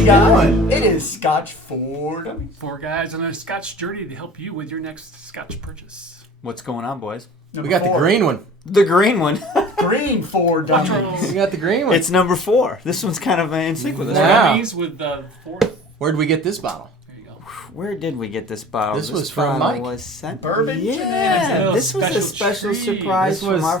Hey guys, it is Scotch for Dummies. 4 guys on a Scotch journey to help you with your next Scotch purchase. What's going on, boys? Number We got 4. the green one. The green one. Green for Dummies. We got the green one. It's number 4. This one's kind of in sync with this. Nah. Dummies with the 4th. Where'd we get this bottle? There you go. Where did we get this bottle? This was from bottle Mike. Was sent. Bourbon Yeah, Shenanigans. this was a Special special treat. surprise This from was- our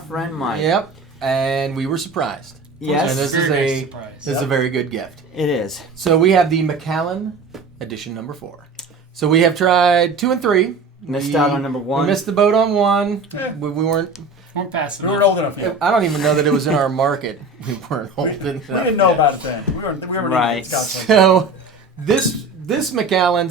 friend Mike. Yep. And we were surprised. Yes, And this Very is nice a surprise. this is a very good gift. it is. So we have the Macallan edition number 4. So we have tried 2 and 3. Missed out on number 1. We missed the boat on 1. Yeah. We weren't. Weren't fast We enough. weren't old enough yet. I don't even know that it was in our market. We weren't old enough. We didn't know about it then. We weren't Right. eating Scotch like that. So this Macallan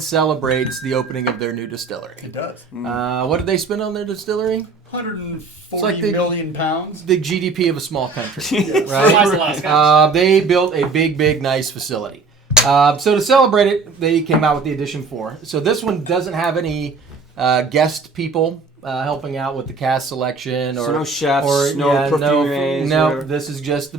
celebrates the opening of their new distillery. It does. What did they spend on their distillery? 140 like the- million pounds. The GDP of a small country, Yes. right? Size of the last Scotch. They built a big, nice facility. So to celebrate it, they came out with the Edition 4. So this one doesn't have any guest people helping out with the cask selection, or So no chefs, no perfumeries, no. whatever. This is just the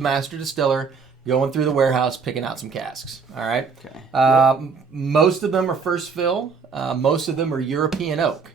master distiller going through the warehouse picking out some casks. All right. Okay. Most of them are first fill. Most of them are European oak.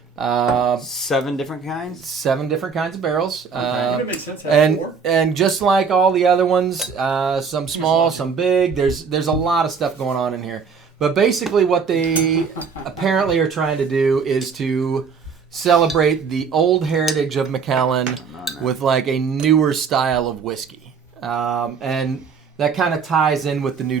7 different kinds. 7 different kinds of barrels. Would it make sense to have 4? And just like all the other ones, some small, some big. There's a lot of stuff going on in here. But basically, what they apparently are trying to do is to celebrate the old heritage of Macallan with like a newer style of whiskey, and that kind of ties in with the new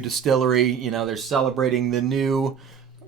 distillery. You know, they're celebrating the new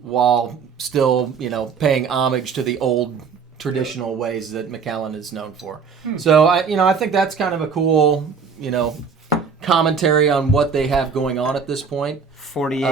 while still, paying homage to the old traditional ways that Macallan is known for. So I think that's kind of a cool, commentary on what they have going on at this point. 48.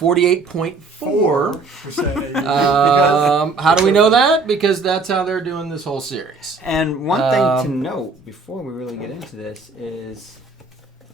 48.4. 4%. How do we know that? Because that's how they're doing this whole series. And one thing to note before we really get into this is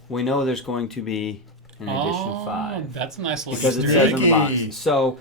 we know there's going to be an edition 5. That's a nice little Because it Easter says egg. on the box. Sneaky. So,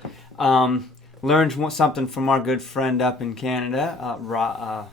learned something from our good friend up in Canada, Rob,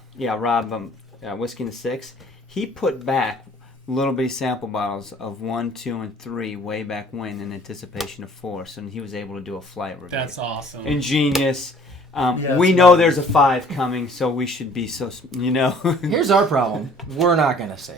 Whiskey in the Six. He put back little bitty sample bottles of 1, 2, and 3 way back when in anticipation of 4. So he was able to do a flight review. That's awesome. Ingenious. Yes, we know man. there's a 5 coming, so we should be Here's our problem. We're not going to save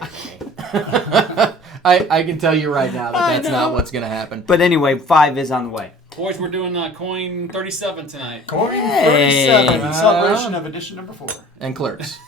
any. I can tell you right now that that's not what's going to happen. But anyway, 5 is on the way. Boys, we're doing coin 37 tonight. Coin Hey. 37 in celebration of edition number 4. And Clerks.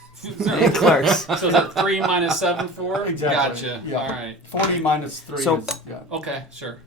And Clerks. So is it 3 minus 7, 4? Exactly. Gotcha. Yeah. All right. 40 minus 3 So- is, yeah. Okay, sure.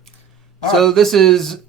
All So right. this is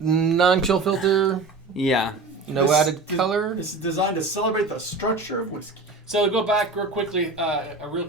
non-chill filter, Yeah. no This added is- color. It's designed to celebrate the structure of whiskey. So to go back real quickly, a real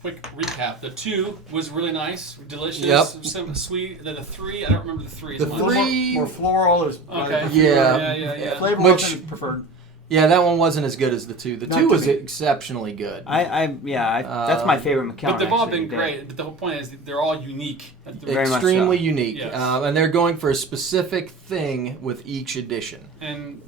quick recap. The 2 was really nice, delicious, Yep. some sweet. The 3, I don't remember the 3. The It's A one. little Three- more floral is Okay. Yeah. Yeah. flavor Which- wasn't preferred. Yeah, that one wasn't as good as the 2. The Not 2 to was me. exceptionally good. That's my favorite Macallan. But they've all actually, been today. great. But the whole point is they're all unique. Very much Extremely so. unique. Yes. And they're going for a specific thing with each edition. And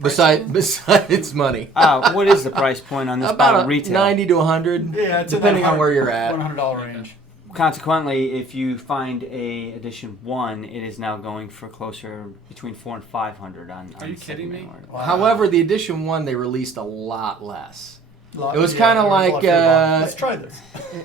Besides money. What is the price point on this About bottle retail? 90 to 100, Yeah, it's depending in that on where you're at. $100 range. Consequently, if you find a edition 1, it is now going for closer between 400 and 500 on. Are you kidding me? Wow. However, the edition 1 they released a lot less. Lot- It was yeah, kinda there was a like, lot of flavor. Let's try this.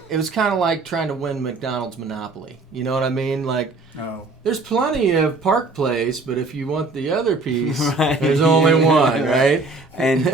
It was kind of like trying to win McDonald's Monopoly. You know what I mean? Like, No. there's plenty of Park Place, but if you want the other piece, Right. there's only one, right? And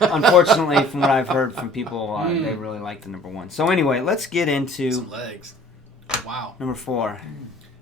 unfortunately, from what I've heard from people, they really like the number 1. So anyway, let's get into some legs. Wow. number 4.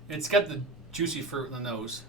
It's got the juicy fruit in the nose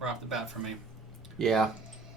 right off the bat for me. Yeah,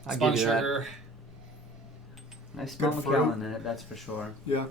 I Spun give you that. sugar. I smell Good fruit. Macallan in it, that's for sure. Yeah.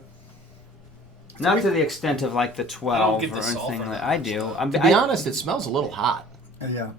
Not to the extent of like the 12 get or the sulfur anything like in I that do. stuff. To be honest, it smells a little hot. Yeah.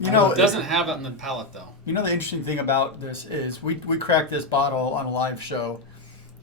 You know, It doesn't have it on the palate though. You know the interesting thing about this is we cracked this bottle on a live show,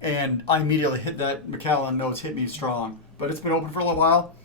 and I immediately hit that Macallan notes hit me strong. But it's been open for a little while,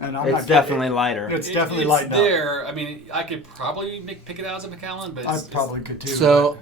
and I'm It's not definitely getting lighter. It's definitely it's lightened up. there. I mean, I could probably pick it out as a Macallan, but I it's, probably could too. So,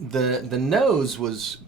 the nose was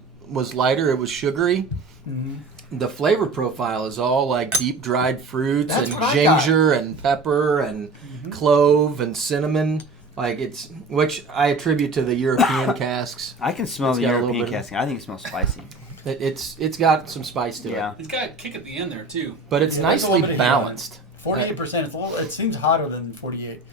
lighter. It was sugary. hmm the flavor profile is all like deep dried fruits That's and what I got. ginger and pepper and clove and cinnamon. Like which I attribute to the European casks. I can smell It's the got a little European bit of- casking. I think it smells spicy. It's got some spice to Yeah. it, It's got a kick at the end there too. but it's Yeah, there's a nicely little bit of heat on it. balanced. 48%. It's a little. It seems hotter than 48.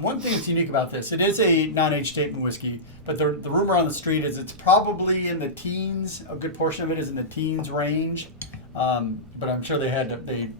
One thing that's unique about this, it is a non-aged statement whiskey, but the rumor on the street is it's probably in the teens. A good portion of it is in the teens range, but I'm sure they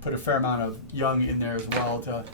put a fair amount of young in there as well to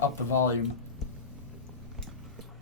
up the volume.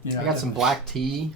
Yeah, I got some black tea.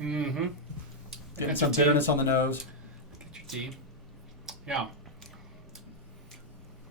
Mm-hmm. Getting Got some your tea. bitterness on the nose. Get your tea. Yeah.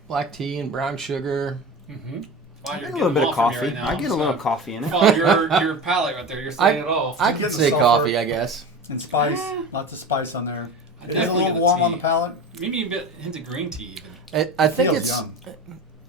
Black tea and brown sugar. Mm-hmm. I get a little bit of coffee. I get a little So, coffee in it. well, your palate right there. You're saying it all. I Get could the say sulfur. coffee, I guess. And spice, lots of spice on there. I It is a definitely little get the warm on tea. the palate. Maybe a bit hint of green tea even. I think Feels it's. young.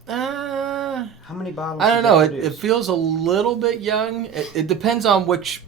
How many bottles? I don't did know. they It produce? feels a little bit young. It depends on which.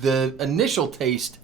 The initial taste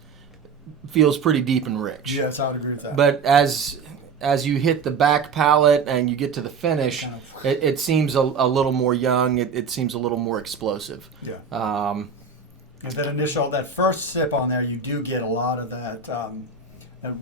feels pretty deep and rich. Yes, I would agree with that. But as you hit the back palate and you get to the finish, Kind of- it seems a little more young. It seems a little more explosive. Yeah. And That first sip on there, you do get a lot of that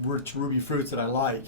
rich ruby fruits that I like.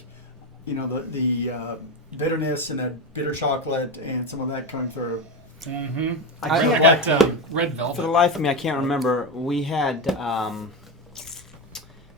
You know, the bitterness and that bitter chocolate and some of that coming through. Mm-hmm. I I think got red velvet. For the life of me, I can't remember. We had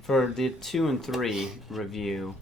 for the 2 and 3 review,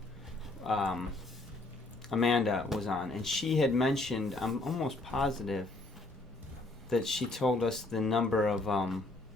Amanda was on, and she had mentioned. I'm almost positive that she told us the number of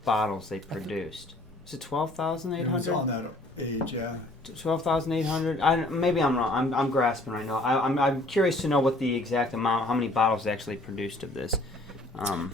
bottles they produced. Was it 12,800? It's on that age, yeah. 12,800. Maybe I'm wrong. I'm grasping right now. I'm curious to know what the exact amount, how many bottles they actually produced of this.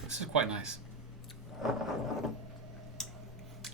This is quite nice.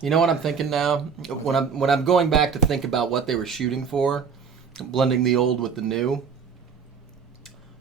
you know what I'm thinking now? When I'm going back to think about what they were shooting for, blending the old with the new,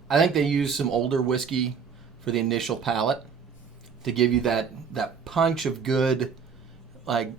I think they used some older whiskey for the initial palate to give you that punch of good, like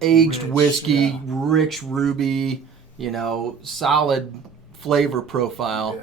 aged Rich, whiskey, yeah. rich ruby, solid flavor profile.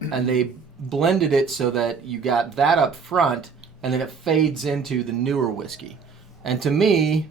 Yeah. And they blended it so that you got that up front, and then it fades into the newer whiskey. And to me,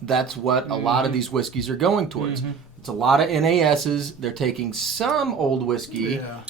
that's what a lot of these whiskeys are going towards. It's a lot of NASs. They're taking some old whiskey Yeah.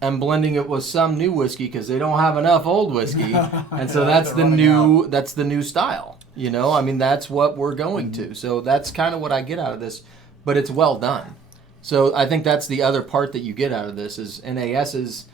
and blending it with some new whiskey because they don't have enough old whiskey, and so Yeah, that's they're the running new that's the new style. I mean, that's what we're going to. So that's kind of what I get out of this, but it's well done. So I think that's the other part that you get out of this is NASs.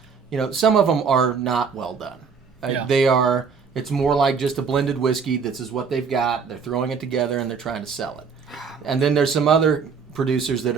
Some of them are not well done. Yeah. They are. It's more like just a blended whiskey. This is what they've got. They're throwing it together and they're trying to sell it. And then there's some other producers that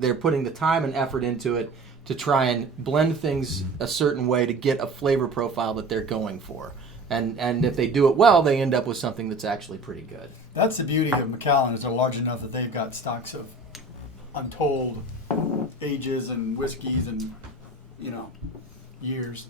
they're putting the time and effort into it to try and blend things a certain way to get a flavor profile that they're going for. And if they do it well, they end up with something that's actually pretty good. That's the beauty of Macallan is they're large enough that they've got stocks of untold ages and whiskeys and years.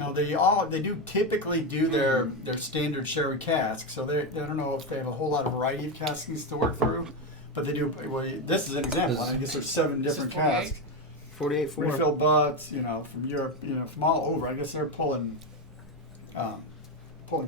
Now they do typically do their standard sherry cask, so they don't know if they have a whole lot of variety of caskings to work through, but they do. Well, this is an example. I guess there's 7 This is different 48? casks, 48.4. refill butts, from Europe, from all over. I guess they're pulling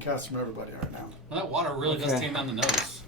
casks from everybody right now. Well, that water really does Okay. tame down the nose.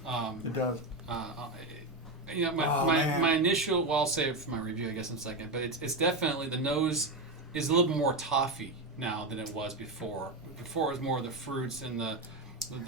It does. My Man. initial, well, I'll save it for my review, I guess, in a second. But it's definitely, the nose is a little more toffee now than it was before. Before it was more of the fruits and the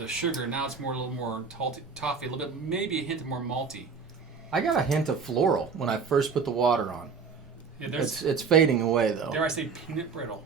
sugar. Now it's a little more toffee, a little bit, maybe a hint more malty. I got a hint of floral when I first put the water on. Yeah, there's, It's fading away though. dare I say, peanut brittle.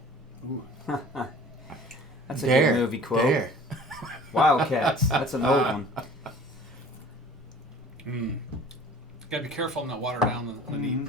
That's a good movie quote. There. Wildcats. That's an old one. Gotta be careful and not water down the neat.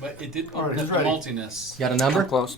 But it did All right, the who's ready? maltiness. Got a number? I'm close.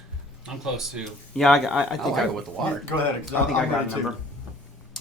I'm close too. Yeah, I I think like it with the water. Go ahead. 'Cause I think I I'm got ready a too. number.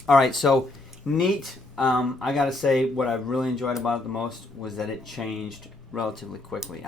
All right, so neat. I gotta say, what I really enjoyed about it the most was that it changed relatively quickly.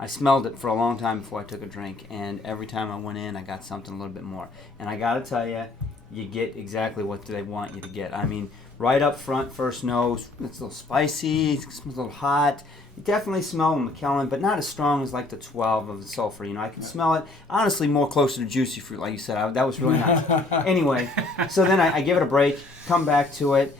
I smelled it for a long time before I took a drink, and every time I went in, I got something a little bit more. And I gotta tell you, you get exactly what they want you to get. I mean, right up front, first nose. It's a little spicy, it's a little hot. You definitely smell the Macallan, but not as strong as like the 12 of the sulfur. You know, I can smell it. Honestly, more closer to juicy fruit, like you said. That was really nice. Anyway, so then I give it a break, come back to it,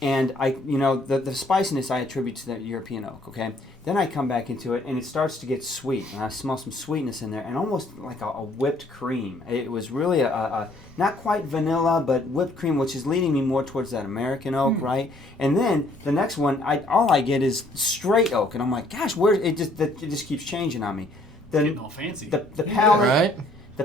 and the spiciness I attribute to the European oak. Okay, then I come back into it, and it starts to get sweet, and I smell some sweetness in there, and almost like a whipped cream. It was really a not quite vanilla, but whipped cream, which is leading me more towards that American oak, right? And then the next one, all I get is straight oak, and I'm like, gosh, it just keeps changing on me. Getting all fancy. The palate, Right. the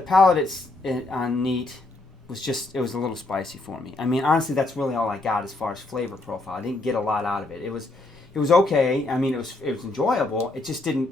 palate on neat was a little spicy for me. I mean, honestly, that's really all I got as far as flavor profile. I didn't get a lot out of it. It was okay. I mean, it was enjoyable. It just it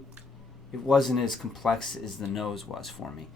wasn't as complex as the nose was for me.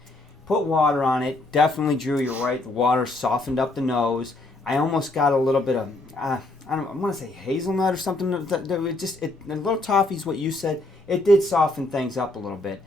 Put water on it. Definitely, Drew, you're right. The water softened up the nose. I almost got a little bit of, I want to say hazelnut or something. A little toffee is what you said. It did soften things up a little bit.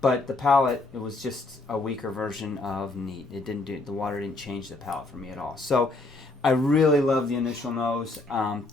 But the palate, it was just a weaker version of neat. The water didn't change the palate for me at all. So I really love the initial nose.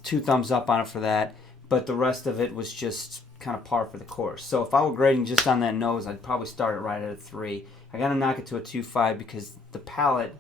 2 thumbs up on it for that. But the rest of it was just kind of par for the course. So if I were grading just on that nose, I'd probably start it right at a 3. I got to knock it to a 2.5 because the palate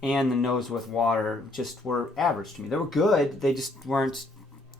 and the nose with water just were average to me. They were good. They just weren't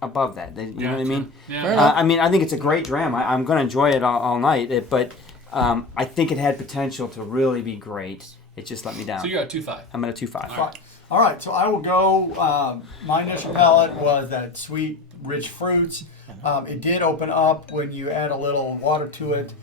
above that. You know what I mean? Yeah. I think it's a great dram. I'm going to enjoy it all night. But I think it had potential to really be great. It just let me down. So you're at 2.5. I'm at a 2.5. Fine. All right, so I will go. My initial palate was that sweet, rich fruits. It did open up when you add a little water to it.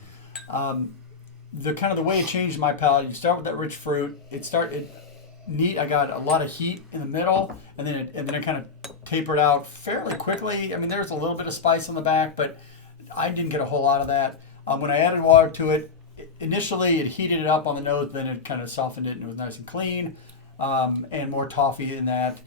The way it changed my palate. You start with that rich fruit. It neat. I got a lot of heat in the middle, and then it kind of tapered out fairly quickly. I mean, there's a little bit of spice on the back, but I didn't get a whole lot of that. When I added water to it, initially it heated it up on the nose, then it kind of softened it, and it was nice and clean. And more toffee in that.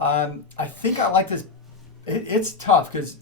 I think I like this. It's tough because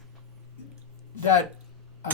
that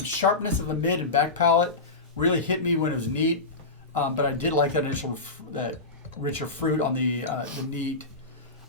sharpness of the mid and back palate really hit me when it was neat. But I did like that initial, that richer fruit on the neat.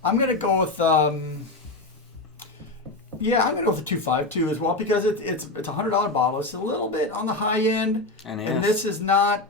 I'm gonna go with I'm gonna go with the 2.5 too as well because it's a $100 bottle. It's a little bit on the high end, and this is not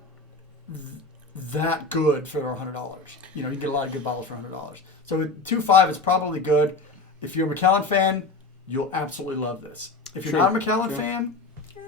that good for $100. You know, you get a lot of good bottles for $100. So with 2.5 is probably good. If you're a Macallan fan, you'll absolutely love this. If you're not a Macallan fan,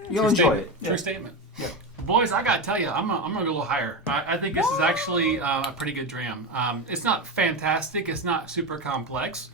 you'll enjoy it. True statement. Yeah. Boys, I gotta tell you, I'm gonna go a little higher. I think this is actually a pretty good dram. It's not fantastic. It's not super complex,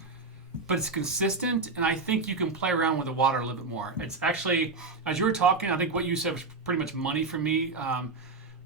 but it's consistent, and I think you can play around with the water a little bit more. It's actually, as you were talking, I think what you said was pretty much money for me.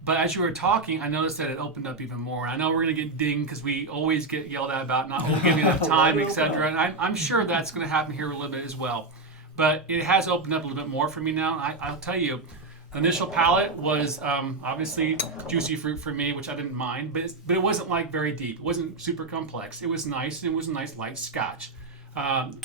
But as you were talking, I noticed that it opened up even more. I know we're going to get dinged because we always get yelled at about not giving enough time, etc. And I'm sure that's going to happen here a little bit as well. But it has opened up a little bit more for me now. I'll tell you, the initial palate was obviously juicy fruit for me, which I didn't mind. But it wasn't like very deep. It wasn't super complex. It was nice. It was a nice light Scotch.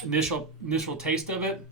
Initial taste of it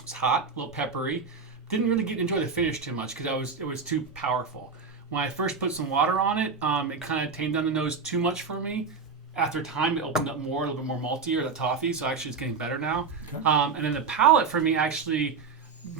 was hot, a little peppery. Didn't really enjoy the finish too much because it was too powerful. When I first put some water on it, it kind of tamed down the nose too much for me. After time, it opened up more, a little bit more malty, or the toffee, so actually it's getting better now. Okay. And then the palate for me actually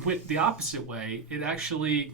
went the opposite way. It actually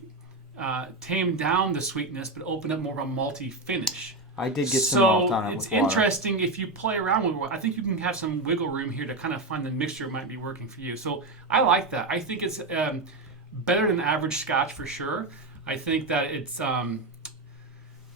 tamed down the sweetness, but opened up more of a malty finish. I did get some malt on it with water. It's interesting if you play around with it. I think you can have some wiggle room here to kind of find the mixture that might be working for you. So I like that. I think it's better than average Scotch for sure. I think that it's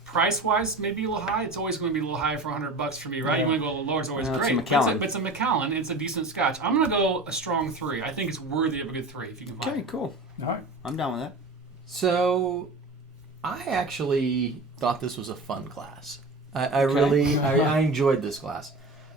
price-wise maybe a little high. It's always going to be a little high for $100 for me, right? Yeah. You want to go a little lower, it's always great. It's a Macallan. But it's a Macallan. It's a decent Scotch. I'm going to go a strong 3. I think it's worthy of a good 3 if you can find it. Okay, cool. All right, I'm down with that. So, I actually thought this was a fun class. I really enjoyed this class.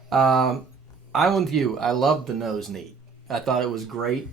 I'm with you. I loved the nose neat. I thought it was great.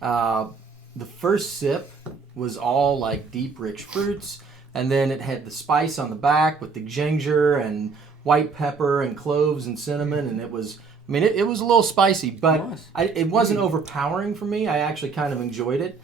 The first sip was all like deep, rich fruits, and then it had the spice on the back with the ginger and white pepper and cloves and cinnamon, and it was a little spicy, but it wasn't overpowering for me. I actually kind of enjoyed it.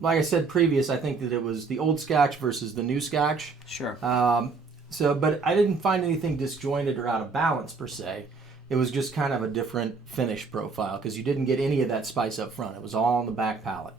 Like I said previous, I think that it was the old Scotch versus the new Scotch. Sure. But I didn't find anything disjointed or out of balance per se. it was just kind of a different finish profile because you didn't get any of that spice up front. It was all on the back palate.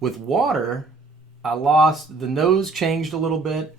With water, I lost, the nose changed a little bit,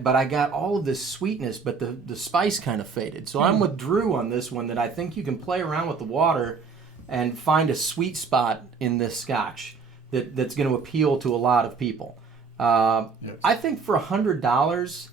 but I got all of this sweetness, but the spice kind of faded. So I'm with Drew on this one, that I think you can play around with the water and find a sweet spot in this Scotch that's going to appeal to a lot of people. I think for $100,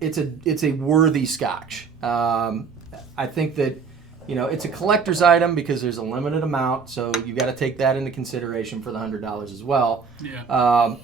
it's a worthy Scotch. I think that, you know, it's a collector's item because there's a limited amount, so you got to take that into consideration for the $100 as well. Yeah.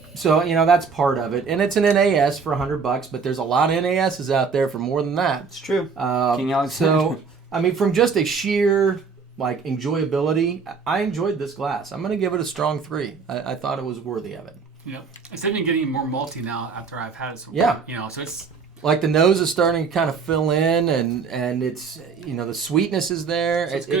So, you know, that's part of it. And it's an NAS for $100, but there's a lot of NASs out there for more than that. It's true. King Alexander. So, I mean, from just a sheer, like, enjoyability, I enjoyed this glass. I'm going to give it a strong 3. I thought it was worthy of it. Yep. It's definitely getting more malty now after I've had it. So Yeah. You know, so it's... Like, the nose is starting to kind of fill in, and it's, you know, the sweetness is there. So it's a good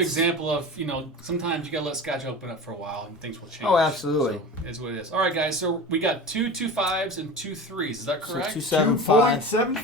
example of, you know, sometimes you got to let Scotch open up for a while and things will change. Oh, absolutely. So it's what it is. All right, guys. So we got 2 2.5s and 2 3s. Is that correct? So 2.75.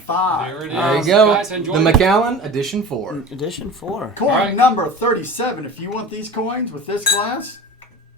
2.75. There it is. There you go. Guys, enjoy The it. Macallan Edition 4. Edition 4. Coin All right. number 37. If you want these coins with this glass,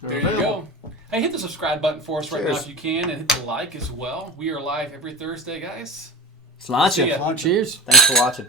they're There you available. go. Hey, hit the subscribe button for us right now Cheers. if you can, and hit the like as well. We are live every Thursday, guys. Sláinte. See ya. Cheers. Thanks for watching.